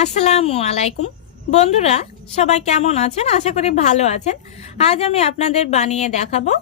আসসালামু আলাইকুম বন্ধুরা, সবাই কেমন আছেন? আশা করি ভালো আছেন। আজ আমি আপনাদের বানিয়ে দেখাবো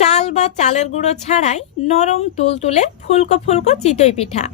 চাল বা চালের গুঁড়ো ছাড়াই নরম তুলতুলে ফুলকো ফুলকো চিতই পিঠা।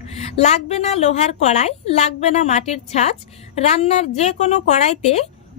লাগবে না লোহার কড়াই, লাগবে না মাটির ছাঁচ, রান্নার যে কোনো কড়াইতে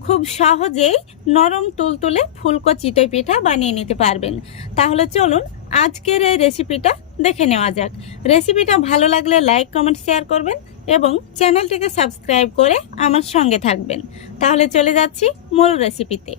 খুব সহজেই নরম তুলতুলে ফুলকো চিতই পিঠা বানিয়ে নিতে পারবেন। তাহলে চলুন আজকের এই রেসিপিটা দেখে নেওয়া যাক। রেসিপিটা ভালো লাগলে লাইক কমেন্ট শেয়ার করবেন এবং চ্যানেলটিকে সাবস্ক্রাইব করে আমার সঙ্গে থাকবেন। তাহলে চলে যাচ্ছি মূল রেসিপিতে।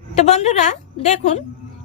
তো বন্ধুরা দেখুন,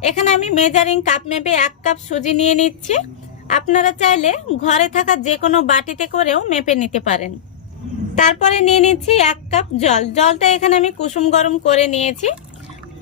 এখানে আমি মেজারিং কাপ মেপে 1 কাপ সুজি নিয়ে নিচ্ছি। আপনারা চাইলে ঘরে থাকা যে কোনো বাটিতে করেও মেপে নিতে পারেন। তারপরে নিয়ে নিচ্ছি 1 কাপ জল। জলটা এখানে আমি কুসুম গরম করে নিয়েছি।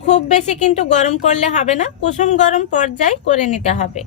খুব বেশি কিন্তু গরম করলে হবে না, কুসুম গরম পর্যায়ে করে নিতে হবে।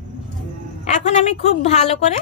এখন আমি খুব ভালো করে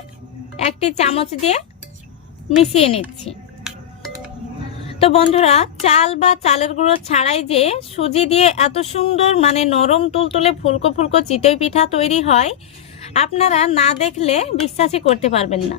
একটি চামচ দিয়ে মিশিয়ে নিচ্ছি। তো বন্ধুরা, চাল বা চালের গুঁড়ো ছাড়াই যে সুজি দিয়ে এত সুন্দর নরম তুলতুলে ফুলকো ফুলকো চিতই পিঠা তৈরি হয়, আপনারা না দেখলে বিশ্বাসই করতে পারবেন না।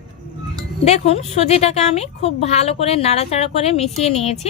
দেখুন, সুজিটাকে আমি খুব ভালো করে নাড়াচাড়া করে মিশিয়ে নিয়েছি।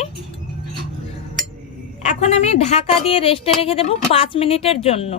এখন আমি ঢাকা দিয়ে রেস্টে রেখে দেব 5 মিনিটের জন্য,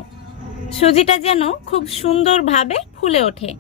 সুজিটা যেন খুব সুন্দরভাবে ফুলে ওঠে।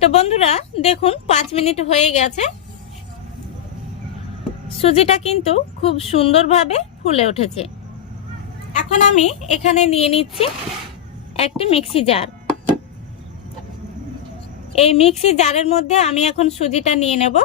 তো বন্ধুরা দেখুন, 5 মিনিট হয়ে গেছে। সুজিটা কিন্তু খুব সুন্দরভাবে ফুলে উঠেছে। এখন আমি এখানে নিয়ে নিচ্ছি একটি মিক্সি জার। এই মিক্সি জারের মধ্যে আমি এখন সুজিটা নিয়ে নেব।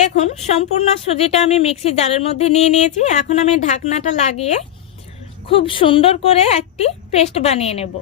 দেখুন, সম্পূর্ণ সুজিটা আমি মিক্সি জারের মধ্যে নিয়ে নিয়েছি। এখন আমি ঢাকনাটা লাগিয়ে খুব সুন্দর করে একটি পেস্ট বানিয়ে নেব।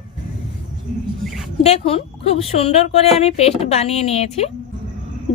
দেখুন, খুব সুন্দর করে আমি পেস্ট বানিয়ে নিয়েছি।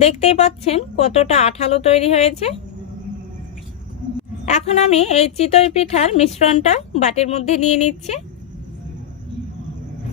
দেখতেই পাচ্ছেন কতটা আঠালো তৈরি হয়েছে। এখন আমি এই চিতই পিঠার মিশ্রণটা বাটির মধ্যে নিয়ে নিচ্ছি।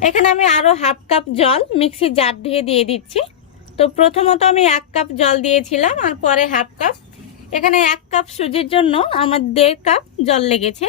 এখানে আমি আরো 1/2 কাপ জল মিক্সি জার ধুয়ে দিয়ে দিচ্ছি। তো প্রথমত আমি 1 কাপ জল দিয়েছিলাম আর পরে 1/2 কাপ। এখানে 1 কাপ সুজির জন্য আমার 1.5 কাপ জল লেগেছে।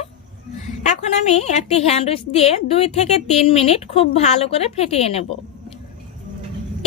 এখন আমি একটি হ্যান্ড উইস্ক দিয়ে 2 থেকে 3 মিনিট খুব ভালো করে ফেটিয়ে নেব।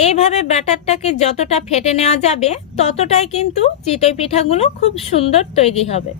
এইভাবে ব্যাটারটাকে যতটা ফেটে নেওয়া যাবে ততটাই কিন্তু চিতই পিঠাগুলো খুব সুন্দর তৈরি হবে।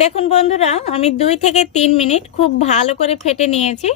দেখুন বন্ধুরা, আমি 2 থেকে 3 মিনিট খুব ভালো করে ফেটে নিয়েছি।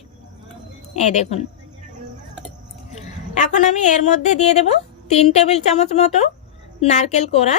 এই দেখুন, এখন আমি এর মধ্যে দিয়ে দেব 3 টেবিল চামচ মতো নারকেল কোড়া।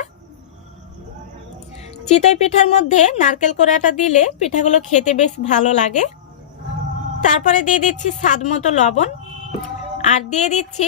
চিতই পিঠার মধ্যে নারকেল কোড়াটা দিলে পিঠাগুলো খেতে বেশ ভালো লাগে। তারপরে দিয়ে দিচ্ছি স্বাদ মতো লবণ আর দিয়ে দিচ্ছি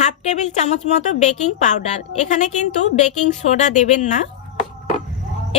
1/2 টেবিল চামচ মতো বেকিং পাউডার। এখানে কিন্তু বেকিং সোডা দেবেন না।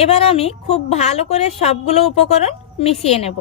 এবার আমি খুব ভালো করে সবগুলো উপকরণ মিশিয়ে নেব।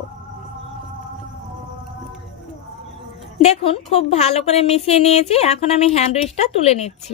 দেখুন, খুব ভালো করে মিশিয়ে নিয়েছি। এখন আমি হ্যান্ড উইস্কটা তুলে নিচ্ছি।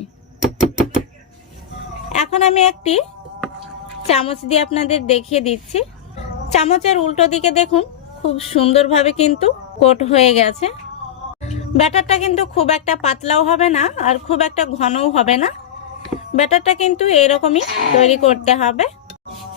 এখন আমি একটি চামচ দিয়ে আপনাদের দেখিয়ে দিচ্ছি। চামচের উল্টো দিকে দেখুন, খুব সুন্দরভাবে কিন্তু কোট হয়ে গেছে। ব্যাটারটা কিন্তু খুব একটা পাতলাও হবে না আর খুব একটা ঘনও হবে না। ব্যাটারটা কিন্তু এরকমই তৈরি করতে হবে।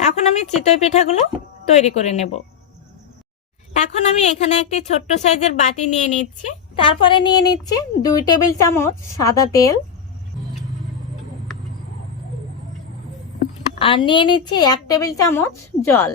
এখন আমি চিতই পিঠাগুলো তৈরি করে নেব। এখন আমি এখানে একটি ছোট্ট সাইজের বাটি নিয়ে নিচ্ছি। তারপরে নিয়ে নিচ্ছি 2 টেবিল চামচ সাদা তেল আর নিয়ে নিচ্ছি 1 টেবিল চামচ জল।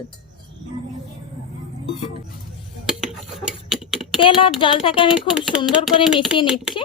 তেল আর জলটাকে আমি খুব সুন্দর করে মিশিয়ে নিচ্ছি।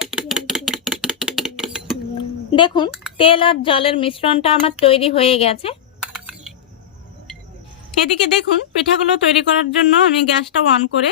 দেখুন, তেল আর জলের মিশ্রণটা আমার তৈরি হয়ে গেছে। এদিকে দেখুন, পিঠাগুলো তৈরি করার জন্য আমি গ্যাসটা অন করে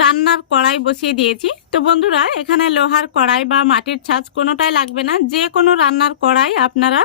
রান্নার কড়াই বসিয়ে দিয়েছি। তো বন্ধুরা, এখানে লোহার কড়াই বা মাটির ছাঁচ কোনোটাই লাগবে না, যে কোনো রান্নার কড়াই আপনারা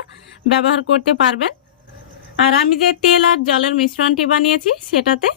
ব্যবহার করতে পারবেন। আর আমি যে তেল আর জলের মিশ্রণটি বানিয়েছি সেটাতে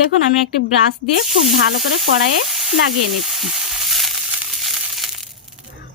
দেখুন আমি একটি ব্রাশ দিয়ে খুব ভালো করে কড়াইয়ে লাগিয়ে নিচ্ছি।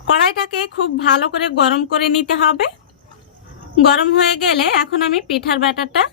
কড়াইটাকে খুব ভালো করে গরম করে নিতে হবে। গরম হয়ে গেলে এখন আমি পিঠার ব্যাটারটা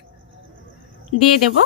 দিয়ে দেব।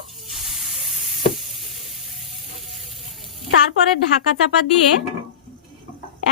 তারপরে ঢাকা চাপা দিয়ে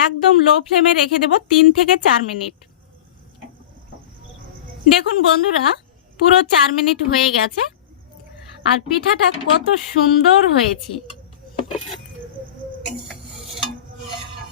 একদম লো ফ্লেমে রেখে দেব 3 থেকে 4 মিনিট। দেখুন বন্ধুরা, পুরো 4 মিনিট হয়ে গেছে আর পিঠাটা কত সুন্দর হয়েছে।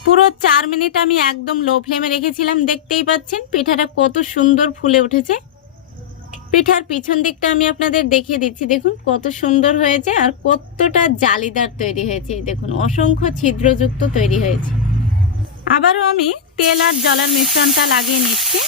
পুরো 4 মিনিট আমি একদম লো ফ্লেমে রেখেছিলাম। দেখতেই পাচ্ছেন পিঠাটা কত সুন্দর ফুলে উঠেছে। পিঠার পিছন দিকটা আমি আপনাদের দেখিয়ে দিচ্ছি, দেখুন কত সুন্দর হয়েছে আর কতটা জালিদার তৈরি হয়েছে। দেখুন অসংখ্য ছিদ্রযুক্ত তৈরি হয়েছে। আবারও আমি তেল আর জলের মিশ্রণটা লাগিয়ে নিচ্ছি।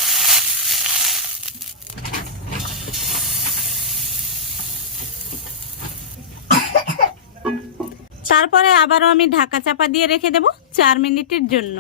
তারপরে আবারও আমি ঢাকা চাপা দিয়ে রেখে দেব 4 মিনিটের জন্য।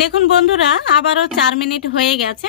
দেখুন বন্ধুরা, আবারও 4 মিনিট হয়ে গেছে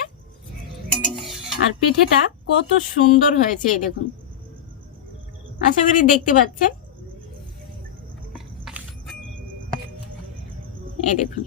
আর পিঠেটা কত সুন্দর হয়েছে। এই দেখুন, আশা করি দেখতে পাচ্ছেন। এই দেখুন,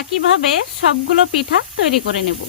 একইভাবে সবগুলো পিঠা তৈরি করে নেব।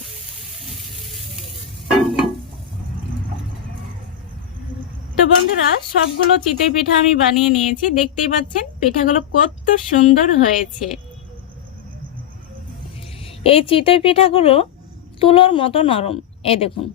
তো বন্ধুরা, সবগুলো চিতই পিঠা আমি বানিয়ে নিয়েছি। দেখতেই পাচ্ছেন পিঠাগুলো কত সুন্দর হয়েছে। এই চিতই পিঠাগুলো তুলোর মতো নরম। এই দেখুন,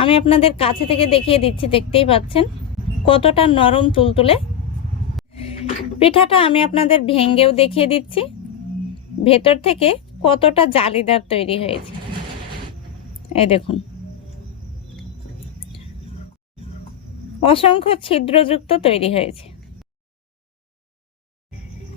আমি আপনাদের কাছে থেকে দেখিয়ে দিচ্ছি। দেখতেই পাচ্ছেন কতটা নরম তুলতুলে। পিঠাটা আমি আপনাদের ভেঙেও দেখিয়ে দিচ্ছি, ভেতর থেকে কতটা জালিদার তৈরি হয়েছে। এই দেখুন, অসংখ্য ছিদ্রযুক্ত তৈরি হয়েছে।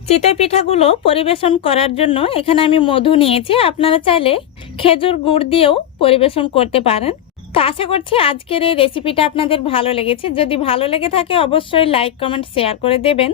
চিতই পিঠাগুলো পরিবেশন করার জন্য এখানে আমি মধু নিয়েছি। আপনারা চাইলে খেজুর গুড় দিয়েও পরিবেশন করতে পারেন। তো আশা করছি আজকের এই রেসিপিটা আপনাদের ভালো লেগেছে। যদি ভালো লেগে থাকে অবশ্যই লাইক, কমেন্ট, শেয়ার করে দেবেন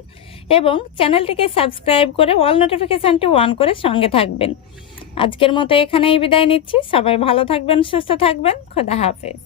এবং চ্যানেলটিকে সাবস্ক্রাইব করে অল নোটিফিকেশানটি অন করে সঙ্গে থাকবেন। আজকের মতো এখানেই বিদায় নিচ্ছি। সবাই ভালো থাকবেন, সুস্থ থাকবেন। খোদা হাফেজ।